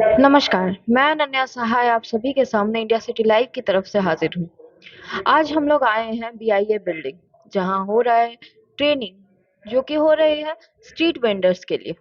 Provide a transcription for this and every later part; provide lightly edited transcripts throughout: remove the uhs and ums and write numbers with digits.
नमस्कार, मैं अनन्या सहाय आप सभी के सामने इंडिया सिटी लाइव की तरफ से हाजिर हूँ। आज हम लोग आए हैं बीआईए बिल्डिंग, जहाँ हो रहा है ट्रेनिंग, जो कि हो रही है स्ट्रीट वेंडर्स के लिए।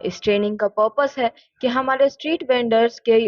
इस ट्रेनिंग का पर्पस है कि हमारे स्ट्रीट वेंडर्स के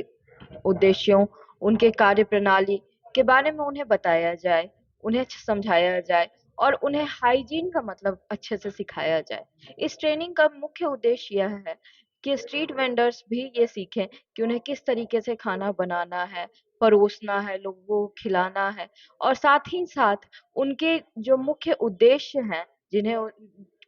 उद्देश्यों, उनके कार्य प्रणाली के बारे में उन्हें बताया जाए, उन्हें समझाया जाए और उन्हें हाइजीन का मतलब अच्छे से सिखाया जाए। इस ट्रेनिंग का मुख्य उद्देश्य यह है कि स्ट्रीट वेंडर्स भी ये सीखें कि उन्हें किस तरीके से खाना बनाना है, परोसना है, लोगों को खिलाना है और साथ ही साथ उनके जो मुख्य उद्देश्य हैं, जिन्हें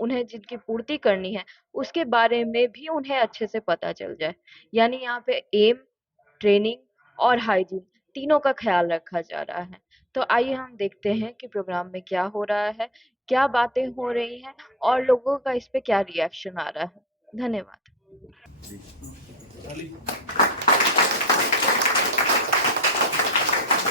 उन्हें जिनकी पूर्ति करनी है, उसके बारे में भी उन्हें अच्छे से पता चल जाए। यानी यहाँ पे एम, ट्रेनिंग और हाइजीन तीनों का ख्याल रखा जा रहा है। तो आइए हम देखते हैं कि प्रोग्राम में क्या हो रहा है, क्या बातें हो रही हैं और लोगों का इस पे क्या रिएक्शन आ रहा है। धन्यवाद।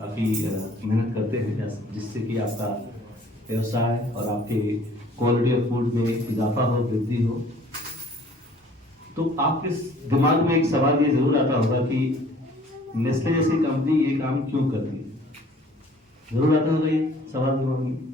काफ़ी मेहनत करते हैं जिससे कि आपका व्यवसाय और आपके क्वालिटी ऑफ फूड में इजाफा हो, वृद्धि हो। तो आपके दिमाग में एक सवाल ये जरूर आता होगा कि नेस्ले जैसी कंपनी ये काम क्यों करती है। जरूर आता होगा ये सवाल दिमाग में।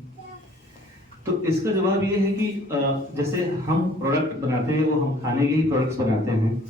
तो इसका जवाब ये है कि जैसे हम प्रोडक्ट बनाते हैं वो हम खाने के ही प्रोडक्ट्स बनाते हैं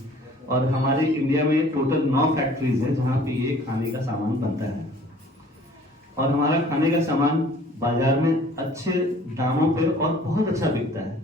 और हमारे इंडिया में टोटल 9 फैक्ट्रीज है जहाँ पे ये खाने का सामान बनता है और हमारा खाने का सामान बाजार में अच्छे दामों पे और बहुत अच्छा बिकता है।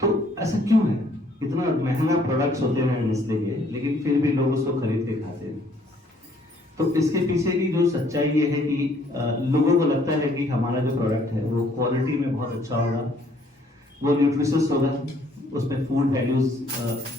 तो ऐसा क्यों है? इतना महंगा प्रोडक्ट्स होते हैं नेस्ले के, लेकिन फिर भी लोग उसको खरीद के खाते हैं। तो इसके पीछे की जो सच्चाई ये है कि लोगों को लगता है कि हमारा जो प्रोडक्ट है वो क्वालिटी में बहुत अच्छा होगा, वो न्यूट्रिशियस होगा, उसमें फूड वैल्यूज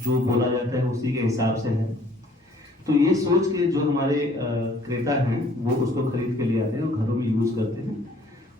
जो बोला जाता है उसी के हिसाब से है। तो ये सोच के जो हमारे क्रेता हैं वो उसको खरीद के ले आते हैं और घरों में यूज करते हैं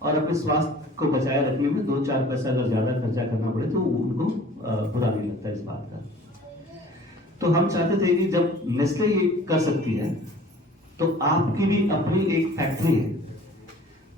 और अपने स्वास्थ्य को बचाए रखने में 2-4 पैसा अगर ज्यादा खर्चा करना पड़े तो उनको बुरा नहीं लगता इस बात का। तो हम चाहते थे कि जब नेस्ले ये कर सकती है तो आपकी भी अपनी एक फैक्ट्री है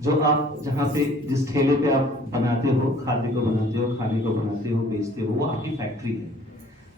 जो आप जहां पे जिस ठेले पे आप बनाते हो, खाद्य को बनाते हो, खाने को बनाते हो, बेचते हो, वो आपकी फैक्ट्री है,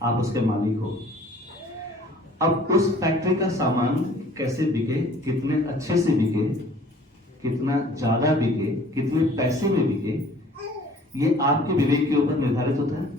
आप उसके मालिक हो। अब उस फैक्ट्री का सामान कैसे बिके, कितने अच्छे से बिके, कितना ज्यादा बिके, कितने पैसे में बिके, ये आपके विवेक के ऊपर निर्धारित होता है।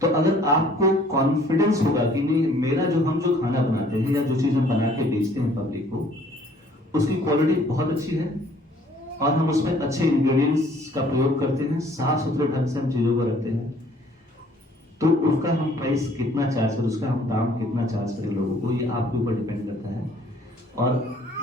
तो अगर आपको कॉन्फिडेंस होगा कि नहीं, मेरा हम जो खाना बनाते हैं या जो चीज हम बना के बेचते हैं पब्लिक को, उसकी क्वालिटी बहुत अच्छी है और हम उसमें अच्छे इंग्रेडिएंट्स का प्रयोग करते हैं, साफ सुथरे ढंग से हम चीजों को रखते हैं, तो उसका हम प्राइस कितना चार्ज करें, उसका हम दाम कितना चार्ज करें लोगों को, ये आपके ऊपर डिपेंड करता है। और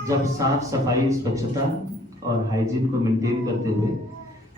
जब साफ सफाई, स्वच्छता और हाइजीन को मेंटेन करते हुए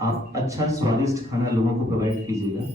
आप अच्छा स्वादिष्ट खाना लोगों को प्रोवाइड कीजिएगा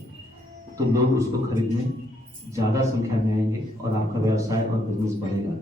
तो लोग उसको खरीदने ज्यादा संख्या में आएंगे और आपका व्यवसाय और बिजनेस बढ़ेगा।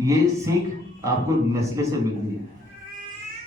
ये सीख आपको नेस्ले से मिलती है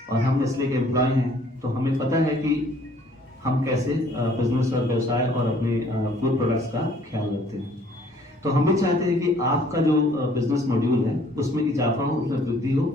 और हम नेस्ले के एम्प्लॉय हैं तो हमें पता है कि हम कैसे बिजनेस और व्यवसाय और अपने फूड प्रोडक्ट्स का ख्याल रखते हैं। तो हम भी चाहते हैं कि आपका जो बिजनेस मॉड्यूल है उसमें इजाफा हो, उसमें वृद्धि हो,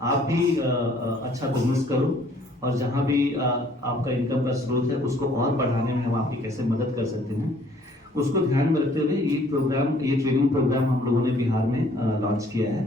आप भी अच्छा बिजनेस करो और जहां भी आपका इनकम का स्रोत है उसको और बढ़ाने में हम आपकी कैसे मदद कर सकते हैं उसको ध्यान में रखते हुए ये ट्रेनिंग प्रोग्राम हम लोगों ने बिहार में लॉन्च किया है।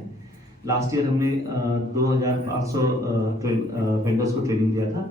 लास्ट ईयर हमने 2500 वेंडर्स को ट्रेनिंग दिया था।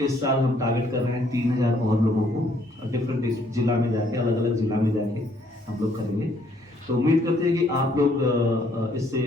इस साल हम टारगेट कर रहे हैं 3000 और लोगों को डिफरेंट जिला में जाके, अलग अलग जिला में जाके हम लोग करेंगे। तो उम्मीद करते हैं कि आप लोग इससे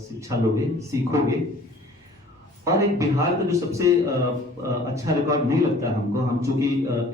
शिक्षा लोगे, सीखोगे। और एक बिहार का जो सबसे अच्छा रिकॉर्ड नहीं लगता हमको, हम चूंकि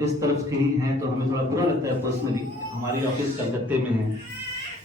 इस तरफ के ही हैं तो हमें थोड़ा बुरा लगता है पर्सनली। हमारी ऑफिस कलकत्ते में है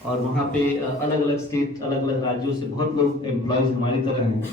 और वहाँ पे अलग अलग स्टेट, अलग अलग राज्यों से बहुत लोग एम्प्लॉयज हमारी तरह हैं।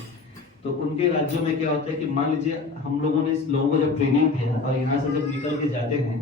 तो उनके राज्यों में क्या होता है कि मान लीजिए हम लोगों ने इस लोगों को जब ट्रेनिंग दिया और यहाँ से जब निकल के जाते हैं,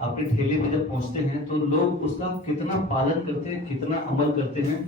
अपने ठेले पे जब पहुंचते हैं तो लोग उसका कितना पालन करते हैं, कितना अमल करते हैं,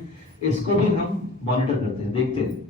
इसको भी हम मॉनिटर करते हैं, देखते हैं।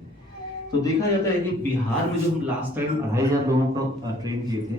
तो देखा जाता है कि बिहार में जो हम लास्ट टाइम 2500 लोगों को ट्रेन किए थे,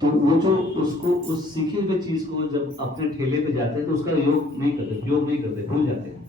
तो वो जो उसको उस सीखे हुए चीज को जब अपने ठेले पे जाते हैं तो उसका प्रयोग नहीं करते, भूल जाते हैं।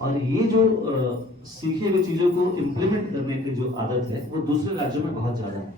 और ये जो सीखे हुए चीजों को इम्प्लीमेंट करने की जो आदत है वो दूसरे राज्यों में बहुत ज्यादा है।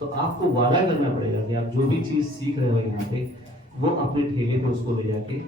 तो आपको वादा करना पड़ेगा कि आप जो भी चीज़ सीख रहे हो यहाँ पे वो अपने ठेले पे उसको ले जाके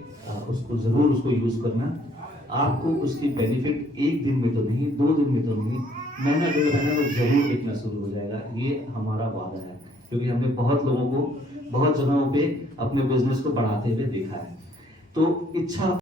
उसको ज़रूर उसको यूज़ करना। आपको उसकी बेनिफिट एक दिन में तो नहीं, 2 दिन में तो नहीं, महीना 1.5 महीना में जरूर दिखना शुरू हो जाएगा। ये हमारा वादा है, क्योंकि हमने बहुत लोगों को बहुत जगहों पे अपने बिजनेस को बढ़ाते हुए देखा है। तो इच्छा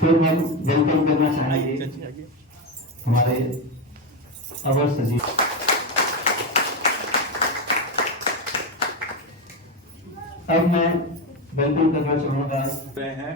फिर हम वेलकम करना चाहेंगे हमारे अवर सचिव अब मैं वेलकम करना चाहूंगा हैं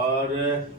और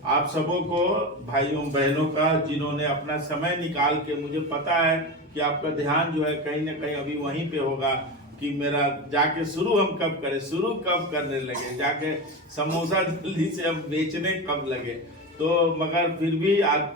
आप सबों को भाइयों बहनों का जिन्होंने अपना समय निकाल के, मुझे पता है कि आपका ध्यान जो है कहीं ना कहीं अभी वहीं पे होगा कि मेरा जाके शुरू हम कब करें, शुरू कब करने लगे, जाके समोसा जल्दी से हम बेचने कब लगे। तो मगर फिर भी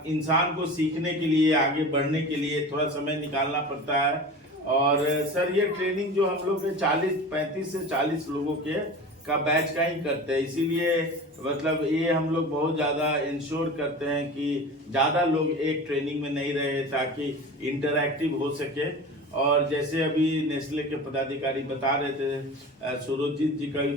इंसान को सीखने के लिए, आगे बढ़ने के लिए थोड़ा समय निकालना पड़ता है। और सर ये ट्रेनिंग जो हम लोग 35 से 40 लोगों के का बैच का ही करते हैं, इसीलिए मतलब ये हम लोग बहुत ज़्यादा इंश्योर करते हैं कि ज़्यादा लोग एक ट्रेनिंग में नहीं रहे ताकि इंटरैक्टिव हो सके। और जैसे अभी नेस्ले के पदाधिकारी बता रहे थे, सुरजीत जी का भी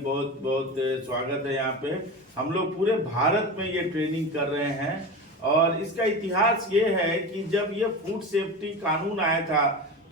बहुत बहुत स्वागत है यहाँ पे। हम लोग पूरे भारत में ये ट्रेनिंग कर रहे हैं और इसका इतिहास ये है कि जब ये फूड सेफ्टी कानून आया था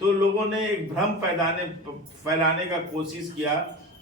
तो लोगों ने एक भ्रम फैलाने का कोशिश किया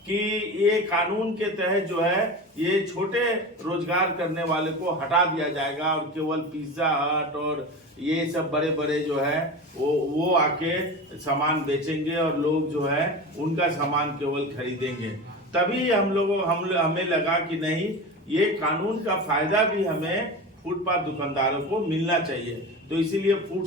कि ये कानून के तहत जो है ये छोटे रोजगार करने वाले को हटा दिया जाएगा और केवल पिज्जा हट और ये सब बड़े बड़े जो है वो आके सामान बेचेंगे और लोग जो है उनका सामान केवल खरीदेंगे। तभी हमें लगा कि नहीं, ये कानून का फायदा भी हमें फुटपाथ दुकानदारों को मिलना चाहिए। तो इसीलिए फूड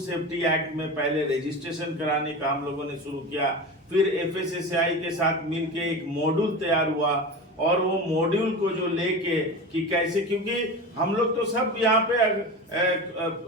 सेफ्टी एक्ट में पहले रजिस्ट्रेशन कराने का हम लोगों ने शुरू किया, फिर FSSAI के साथ मिलके एक मॉड्यूल तैयार हुआ और वो मॉड्यूल को जो लेके कि कैसे, क्योंकि हम लोग तो सब यहाँ पे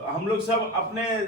हम लोग सब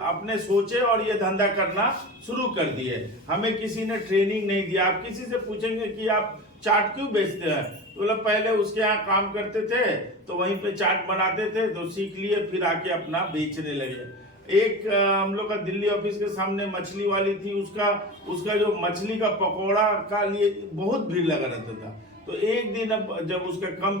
अपने सोचे और ये धंधा करना शुरू कर दिए। हमें किसी ने ट्रेनिंग नहीं दिया। आप किसी से पूछेंगे कि आप चाट क्यों बेचते हैं, तो मतलब पहले उसके यहाँ काम करते थे तो वहीं पे चाट बनाते थे तो सीख लिए, फिर आके अपना बेचने लगे। एक हम लोग का दिल्ली ऑफिस के सामने मछली वाली थी, उसका जो मछली का पकौड़ा का लिए बहुत भीड़ लगा रहता था। तो एक दिन अब जब उसका कम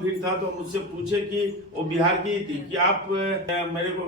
भीड़ था तो मुझसे पूछे कि वो बिहार की थी कि आप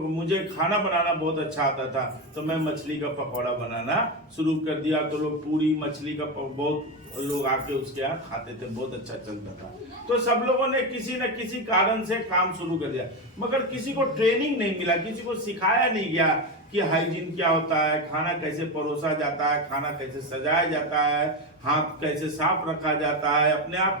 मुझे खाना बनाना बहुत अच्छा आता था, तो मैं मछली का पकौड़ा बनाना शुरू कर दिया। तो लोग पूरी मछली का बहुत लोग आके उसके यहाँ खाते थे, बहुत अच्छा चलता था। तो सब लोगों ने किसी न किसी कारण से काम शुरू कर दिया, मगर किसी को ट्रेनिंग नहीं मिला, किसी को सिखाया नहीं गया कि हाइजीन क्या होता है, खाना कैसे परोसा जाता है, खाना कैसे सजाया जाता है, हाथ कैसे साफ रखा जाता है, अपने आप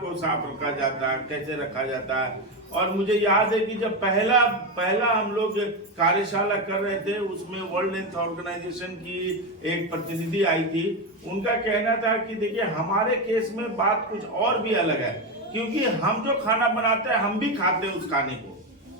को साफ रखा जाता है, कैसे रखा जाता है। और मुझे याद है कि जब पहला हम लोग कार्यशाला कर रहे थे, उसमें वर्ल्ड हेल्थ ऑर्गेनाइजेशन की एक प्रतिनिधि आई थी। उनका कहना था कि देखिए हमारे केस में बात कुछ और भी अलग है, क्योंकि हम जो खाना बनाते हैं हम भी खाते हैं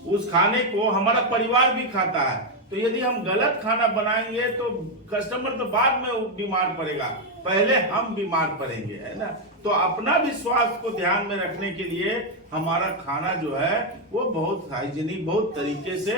उस खाने को हमारा परिवार भी खाता है। तो यदि हम गलत खाना बनाएंगे तो कस्टमर तो बाद में बीमार पड़ेगा, पहले हम बीमार पड़ेंगे, है ना। तो अपना भी स्वास्थ्य को ध्यान में रखने के लिए हमारा खाना जो है वो बहुत हाइजीनिक, बहुत तरीके से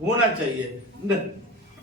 होना चाहिए।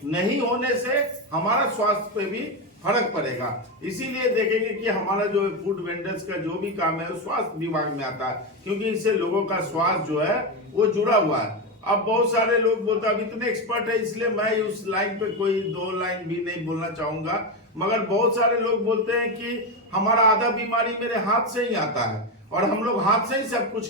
नहीं होने से हमारा स्वास्थ्य पे भी फर्क पड़ेगा। इसीलिए देखेंगे कि हमारा जो फूड वेंडर्स का जो भी काम है वो स्वास्थ्य विभाग में आता है, क्योंकि इससे लोगों का स्वास्थ्य जो है वो जुड़ा हुआ है। अब बहुत सारे लोग बोलते हैं, अब इतने एक्सपर्ट है इसलिए मैं उस लाइन पे कोई 2 लाइन भी नहीं बोलना चाहूंगा, मगर बहुत सारे लोग बोलते हैं कि हमारा आधा बीमारी मेरे हाथ से ही आता है और हम लोग हाथ से ही सब कुछ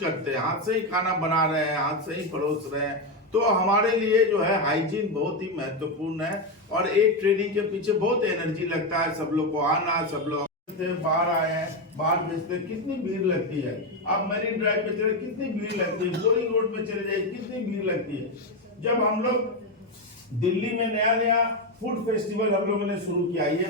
करते हैं, हाथ से ही खाना बना रहे हैं, हाथ से ही परोस रहे हैं। तो हमारे लिए जो है हाइजीन बहुत ही महत्वपूर्ण है और एक ट्रेनिंग के पीछे बहुत एनर्जी लगता है। सब लोग को आना, सब लोग बाहर आए हैं, बाहर बेचते कितनी भीड़ लगती है। आप मरीन ड्राइव पे चले कितनी भीड़ लगती है, बोरिंग रोड पे चले जाइए कितनी भीड़ लगती है। जब हम लोग दिल्ली में नया फूड फेस्टिवल हम लोगों ने शुरू किया, ये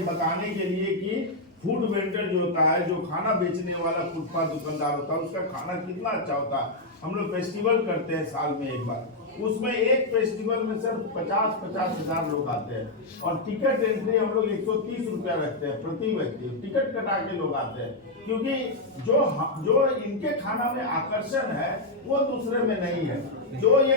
बताने के लिए कि फूड वेंडर जो होता है, जो खाना बेचने वाला फुटपाथ दुकानदार होता है, उसका खाना कितना अच्छा होता है। हम लोग फेस्टिवल करते हैं साल में एक बार, उसमें एक फेस्टिवल में सिर्फ 50 हजार लोग आते हैं और टिकट एंट्री हम लोग 130 रुपया रखते हैं प्रति व्यक्ति। टिकट कटा के लोग आते हैं, क्योंकि जो इनके खाना में आकर्षण है वो दूसरे में नहीं है। जो ये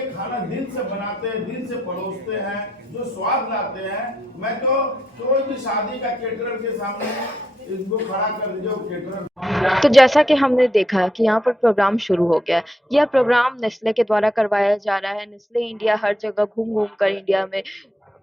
खाना दिल से बनाते हैं, दिल से परोसते हैं, जो स्वाद लाते हैं, मैं तो कोई भी शादी का केटरर के सामने इनको खड़ा कर दीजिए, केटरर। तो जैसा कि हमने देखा कि यहाँ पर प्रोग्राम शुरू हो गया है। यह प्रोग्राम नेस्ले के द्वारा करवाया जा रहा है। नेस्ले इंडिया हर जगह घूम-घूम कर इंडिया में,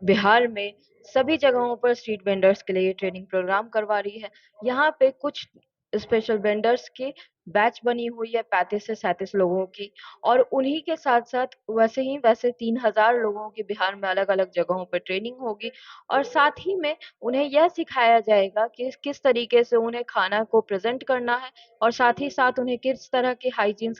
बिहार में सभी जगहों पर स्ट्रीट वेंडर्स के लिए ट्रेनिंग प्रोग्राम करवा रही है। यहाँ पे कुछ स्पेशल वेंडर्स की बैच बनी हुई है 35 से 37 लोगों की, और उन्हीं के साथ-साथ वैसे 3000 लोगों की बिहार में अलग-अलग जगहों पर ट्रेनिंग होगी, और साथ ही में उन्हें यह सिखाया जाएगा कि किस तरीके से उन्हें खाना को प्रेज़ेंट करना है, और साथ ही साथ उन्हें किस तरह के हाइजीन्स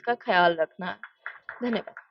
का ख़्याल रखना है। धन्यवाद।